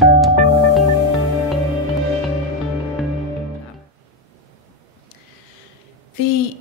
The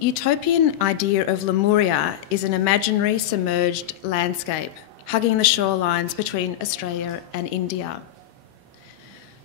utopian idea of Lemuria is an imaginary submerged landscape hugging the shorelines between Australia and India.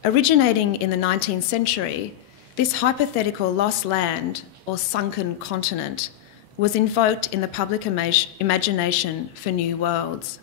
Originating in the 19th century, this hypothetical lost land, or sunken continent, was invoked in the public imagination for new worlds.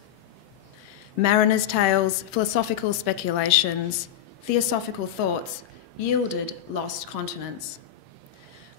Mariners' tales, philosophical speculations, theosophical thoughts yielded lost continents.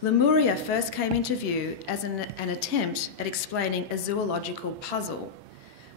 Lemuria first came into view as an attempt at explaining a zoological puzzle,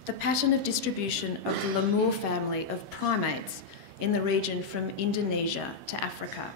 the pattern of distribution of the lemur family of primates in the region from Indonesia to Africa.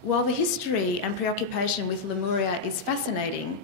While the history and preoccupation with Lemuria is fascinating,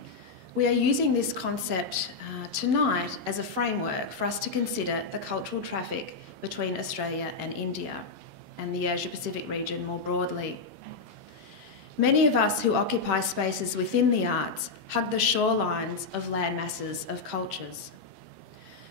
we are using this concept tonight as a framework for us to consider the cultural traffic between Australia and India and the Asia-Pacific region more broadly. Many of us who occupy spaces within the arts hug the shorelines of landmasses of cultures.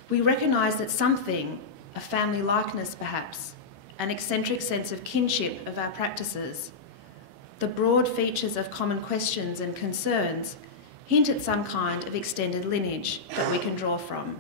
We recognise that something, a family likeness perhaps, an eccentric sense of kinship of our practices, the broad features of common questions and concerns hint at some kind of extended lineage that we can draw from.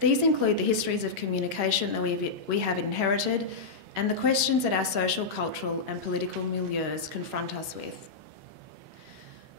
These include the histories of communication that we have inherited and the questions that our social, cultural and political milieus confront us with.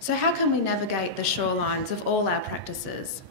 So how can we navigate the shorelines of all our practices?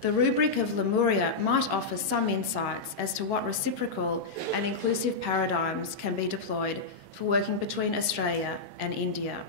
The rubric of Lemuria might offer some insights as to what reciprocal and inclusive paradigms can be deployed for working between Australia and India.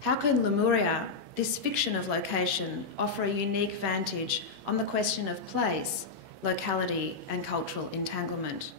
How can Lemuria, this fiction of location, offer a unique vantage on the question of place, locality and cultural entanglement?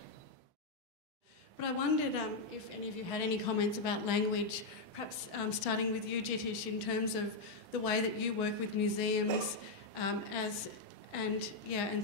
But I wondered if any of you had any comments about language, perhaps starting with you, Jitish, in terms of the way that you work with museums and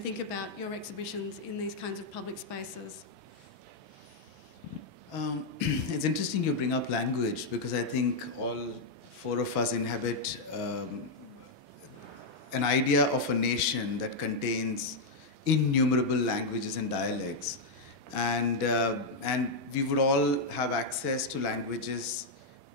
think about your exhibitions in these kinds of public spaces. It's interesting you bring up language, because I think all four of us inhabit an idea of a nation that contains innumerable languages and dialects. And we would all have access to languages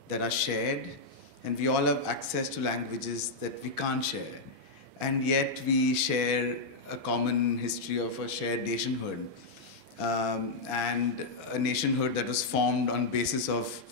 that are shared, and we all have access to languages that we can't share. And yet we share a common history of a shared nationhood, and a nationhood that was formed on basis of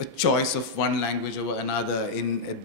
a choice of one language over another at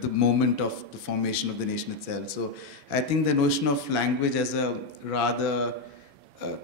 the moment of the formation of the nation itself. So I think the notion of language as a rather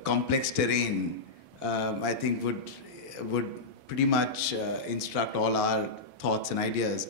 complex terrain, I think would pretty much instruct all our thoughts and ideas.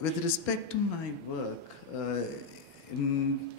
With respect to my work, in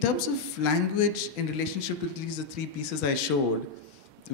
terms of language in relationship with these three pieces I showed,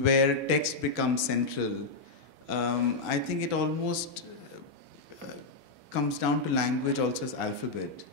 where text becomes central, I think it almost comes down to language also as alphabet.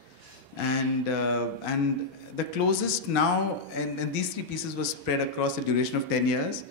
And the closest now, and these three pieces were spread across the duration of 10 years.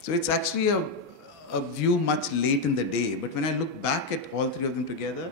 So it's actually a view much late in the day. But when I look back at all three of them together,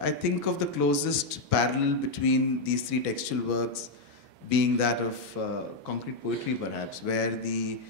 I think of the closest parallel between these three textual works being that of concrete poetry, perhaps, where the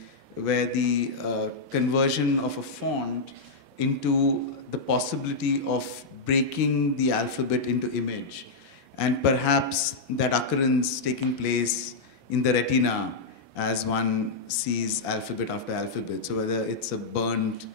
conversion of a font into the possibility of breaking the alphabet into image, and perhaps that occurrence taking place in the retina as one sees alphabet after alphabet. So whether it's a burnt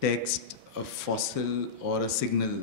text, a fossil, or a signal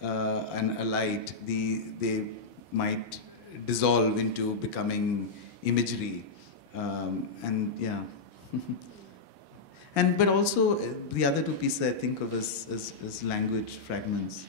and a light, they might dissolve into becoming imagery. And yeah. But also the other two pieces I think of as language fragments.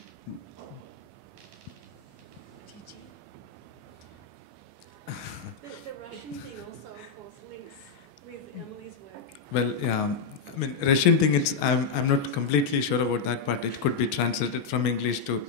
The Russian thing also, of course, links with Emily's work. Well, yeah, I mean, Russian thing, I'm not completely sure about that, but it could be translated from English to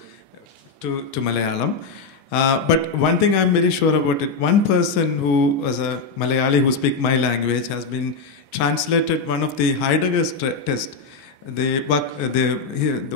Malayalam. But one thing I'm very sure about it, one person who was a Malayali who speaks my language has been translated one of the Heidegger's test, the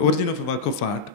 origin of a work of art,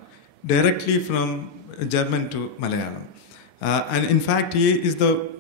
directly from German to Malayalam. And in fact, he is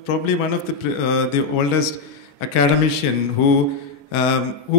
probably one of the oldest academician who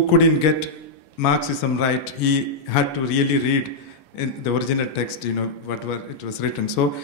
couldn't get Marxism right. He had to really read in the original text, whatever it was written. So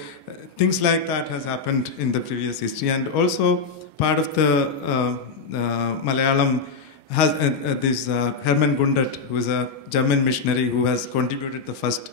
things like that has happened in the previous history. And also part of the Malayalam has this Hermann Gundert, who is a German missionary who has contributed the first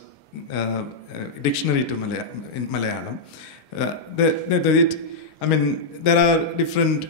dictionary to Malayalam. There are different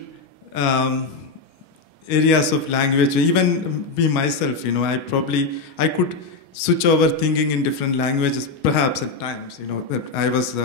areas of language. Even me myself, I could switch over thinking in different languages, perhaps at times. That I was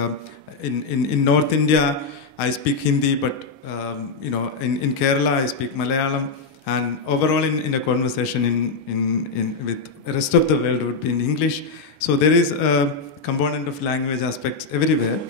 in North India, I speak Hindi, but in Kerala I speak Malayalam, and overall in a conversation with the rest of the world would be in English. So there is a component of language aspects everywhere.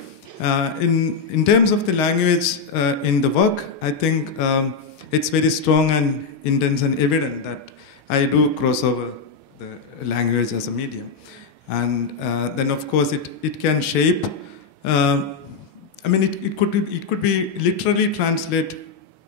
In terms of the language in the work, I think it's very strong and intense and evident that I do cross over the language as a medium. And then of course it can shape, it could be literally translate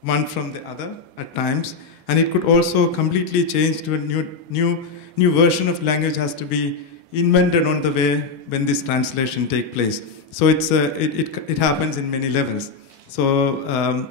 one from the other at times, and it could also completely change to a new version of language has to be invented on the way when this translation take place. So it happens in many levels. So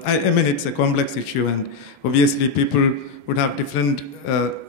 it's a complex issue, and obviously people would have different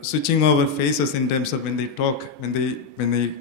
switching over phases in terms of when they talk, when they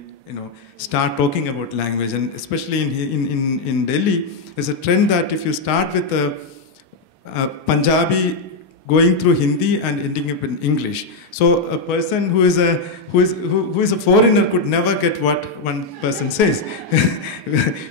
start talking about language. And especially in Delhi, there's a trend that if you start with a Punjabi going through Hindi and ending up in English, so a person who is a foreigner could never get what one person says.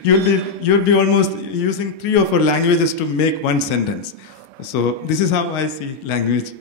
You'll be almost using 3 or 4 languages to make one sentence. So this is how I see language.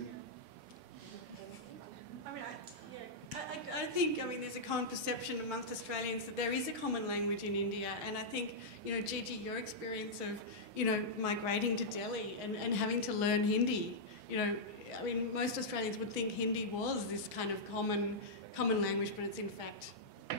I think there's a common perception amongst Australians that there is a common language in India, and I think Gigi, your experience of migrating to Delhi and having to learn Hindi. Most Australians would think Hindi was this kind of common language, but it's in fact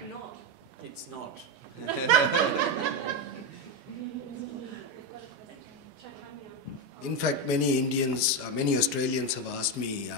not. It's not. In fact, many Australians have asked me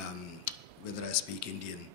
whether I speak Indian.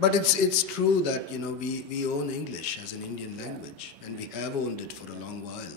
But it's true that we own English as an Indian language, and we have owned it for a long while.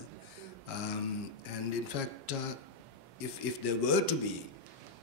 And in fact, if there were to be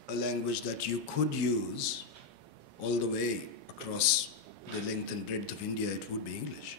a language that you could use all the way across the length and breadth of India, it would be English.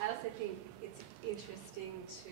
I also think it's interesting to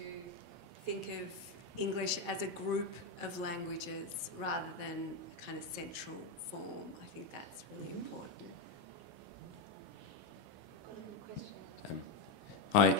think of English as a group of languages rather than kind of central form. I think that's really important. Hi,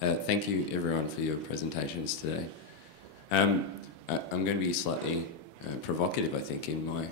thank you everyone for your presentations today. I'm going to be slightly provocative, I think, in my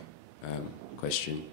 question.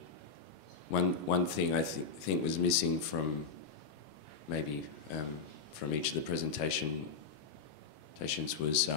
One thing I think was missing from maybe from each of the presentations was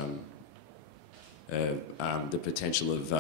the potential of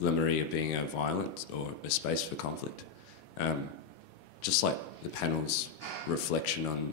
Lemuria being a violent or a space for conflict. Just like the panel's reflection on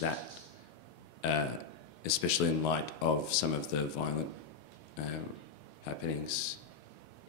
that, especially in light of some of the violent happenings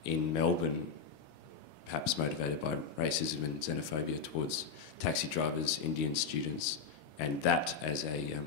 in Melbourne, perhaps motivated by racism and xenophobia towards taxi drivers, Indian students, and that as a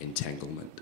entanglement.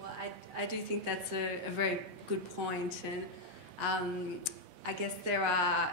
Well, I do think that's a very good point, and I guess I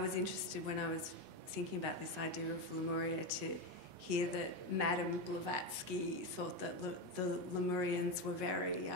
was interested when I was thinking about this idea of Lemuria to hear that Madame Blavatsky thought that the Lemurians were very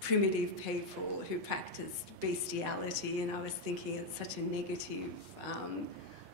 primitive people who practiced bestiality, and I was thinking it's such a negative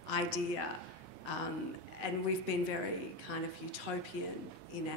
idea, and we've been very kind of utopian in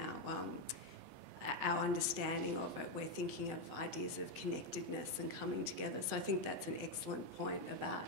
our understanding of it. We're thinking of ideas of connectedness and coming together. So I think that's an excellent point about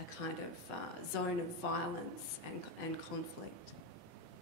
a kind of zone of violence and conflict.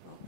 Well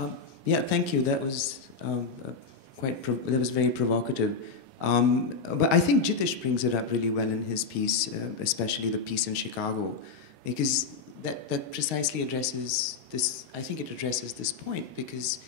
put. Yeah, thank you. That was that was very provocative. But I think Jitish brings it up really well in his piece, especially the piece in Chicago, because that precisely addresses this. I think it addresses this point, because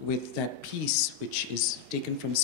with that piece, which is taken from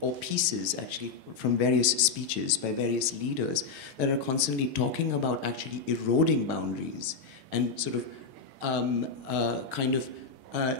or pieces actually from various speeches by various leaders that are constantly talking about actually eroding boundaries and sort of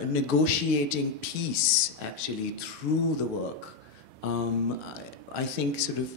negotiating peace actually through the work. I think sort of,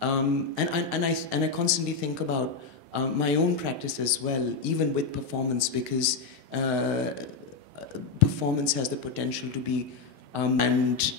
and I constantly think about my own practice as well, even with performance, because performance has the potential to be, and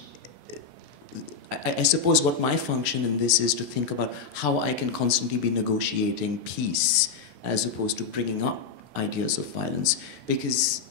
I suppose what my function in this is to think about how I can constantly be negotiating peace as opposed to bringing up ideas of violence, because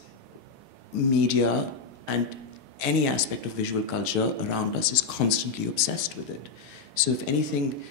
media and any aspect of visual culture around us is constantly obsessed with it. So if anything,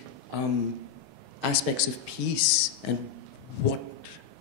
aspects of peace and what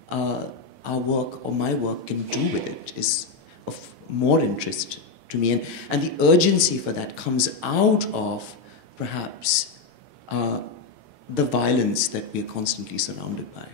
our work or my work can do with it is of more interest to me. And the urgency for that comes out of, perhaps, the violence that we are constantly surrounded by.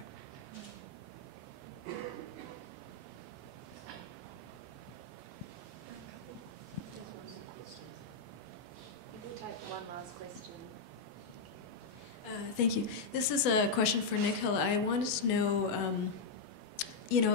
Thank you. This is a question for Nikhil. I wanted to know,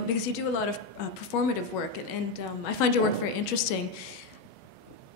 because you do a lot of performative work, and I find your work very interesting.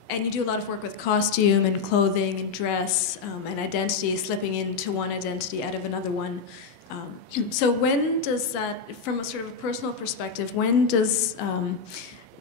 And you do a lot of work with costume and clothing and dress and identity, slipping into one identity out of another one. So when does that, from a sort of a personal perspective, when does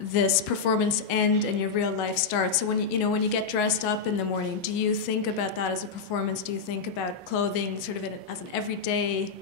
this performance end and your real life start? So when you get dressed up in the morning, do you think about that as a performance? Do you think about clothing sort of as an everyday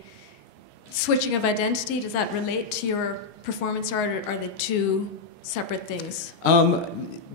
switching of identity? Does that relate to your performance art, or are they two separate things?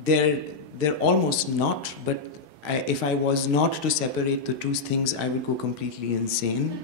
They're almost not, but if I was not to separate the two things, I would go completely insane.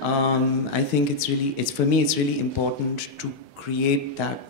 I think for me it's really important to create that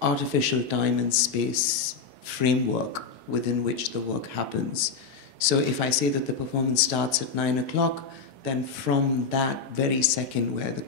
artificial time and space framework within which the work happens. So if I say that the performance starts at 9 o'clock, then from that very second where the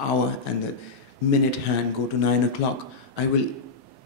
hour and the minute hand go to 9 o'clock, I will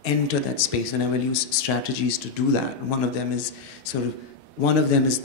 enter that space, and I will use strategies to do that. One of them is the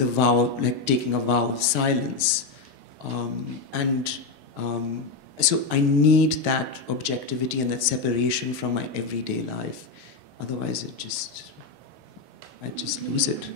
vow, like taking a vow of silence. So I need that objectivity and that separation from my everyday life. Otherwise, I just lose it.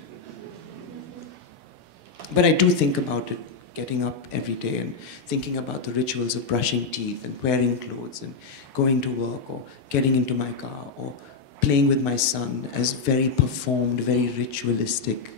But I do think about it, getting up every day and thinking about the rituals of brushing teeth and wearing clothes and going to work or getting into my car or playing with my son as very performed, very ritualistic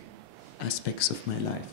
aspects of my life.